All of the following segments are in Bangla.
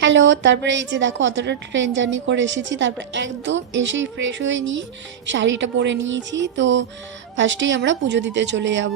হ্যালো, তারপরে এই যে দেখো অতটা ট্রেন জার্নি করে এসেছি, তারপর একদম এসেই ফ্রেশ হয়ে নিয়ে শাড়িটা পরে নিয়েছি। তো ফার্স্টেই আমরা পুজো দিতে চলে যাব।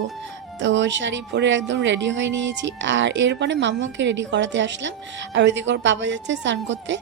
তো শাড়ি পরে একদম রেডি হয়ে নিয়েছি, আর এরপরে মাম্মামকে রেডি করাতে আসলাম। আর ওইদিকে ওর বাবা যাচ্ছে স্নান করতে।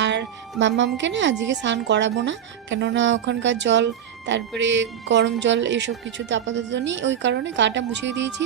আর মাম্মামকে না আজকে স্নান করাবো না, কেননা ওখানকার জল, তারপরে গরম জল এসব কিছু তো আপাতত নেই, ওই কারণে গাটা মুছিয়ে দিয়েছি।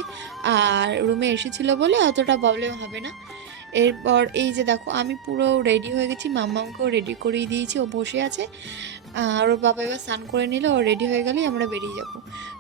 আর রুমে এসেছিলো বলে অতটা প্রবলেম হবে না। এরপর এই যে দেখো আমি পুরো রেডি হয়ে গেছি, মাম্মামকেও রেডি করিয়ে দিয়েছি, ও বসে আছে। আর ওর বাবা এবার স্নান করে নিলে ও রেডি হয়ে গেলেই আমরা বেরিয়ে যাব।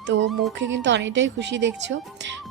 তো মুখে কিন্তু অনেকটাই খুশি দেখছো।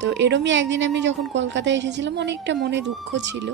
তো এরমই একদিন আমি যখন কলকাতায় এসেছিলাম অনেকটা মনে দুঃখ ছিল।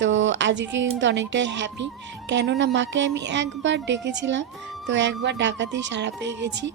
তো আজকে কিন্তু অনেকটাই হ্যাপি, কেননা মাকে আমি একবার ডেকেছিলাম, তো একবার ডাকাতেই সাড়া পেয়ে গেছি।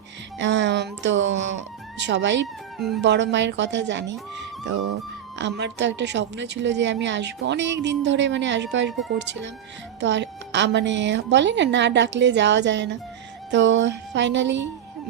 তো সবাই বড় মায়ের কথা জানি। তো আমার তো একটা স্বপ্ন ছিল যে আমি আসবো, অনেক দিন ধরে মানে আসবো আসবো করছিলাম। তো মানে বলে না, না ডাকলে যাওয়া যায় না। তো ফাইনালি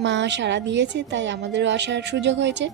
মা সাড়া দিয়েছে, তাই আমাদেরও আসার সুযোগ হয়েছে।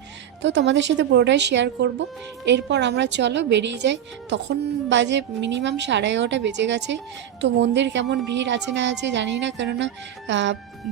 তো তোমাদের সাথে পুরোটাই শেয়ার করব। এরপর আমরা চলো বেরিয়ে যাই। তখন বাজে মিনিমাম 11:30 বেজে গেছে। তো মন্দির কেমন ভিড় আছে না আছে জানি না, কেননা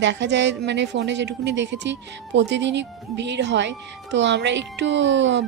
দেখা যায় মানে ফোনে যেটুকুনি দেখেছি প্রতিদিনই ভিড় হয়। তো আমরা একটু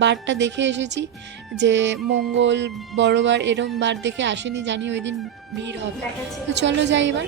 বারটা দেখে এসেছি, যে মঙ্গল বড়বার এরম বার দেখে আসেনি, জানি ওই দিন ভিড় হবে। তো চলো যাই এবার।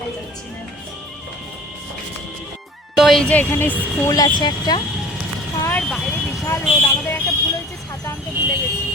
তো এই যে এখানে স্কুল আছে একটা, আর বাইরে বিশাল রোদ। আমাদের একটা ভুল হয়েছে, ছাতা আনতে ভুলে গেছি।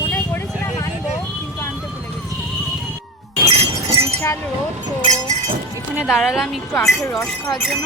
মনে করেছিলাম আনবো, কিন্তু আনতে ভুলে গেছি। বিশাল রোদ। তো এখানে দাঁড়ালাম একটু আখের রস খাওয়ার জন্য।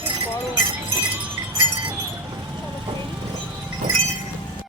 খুব গরম।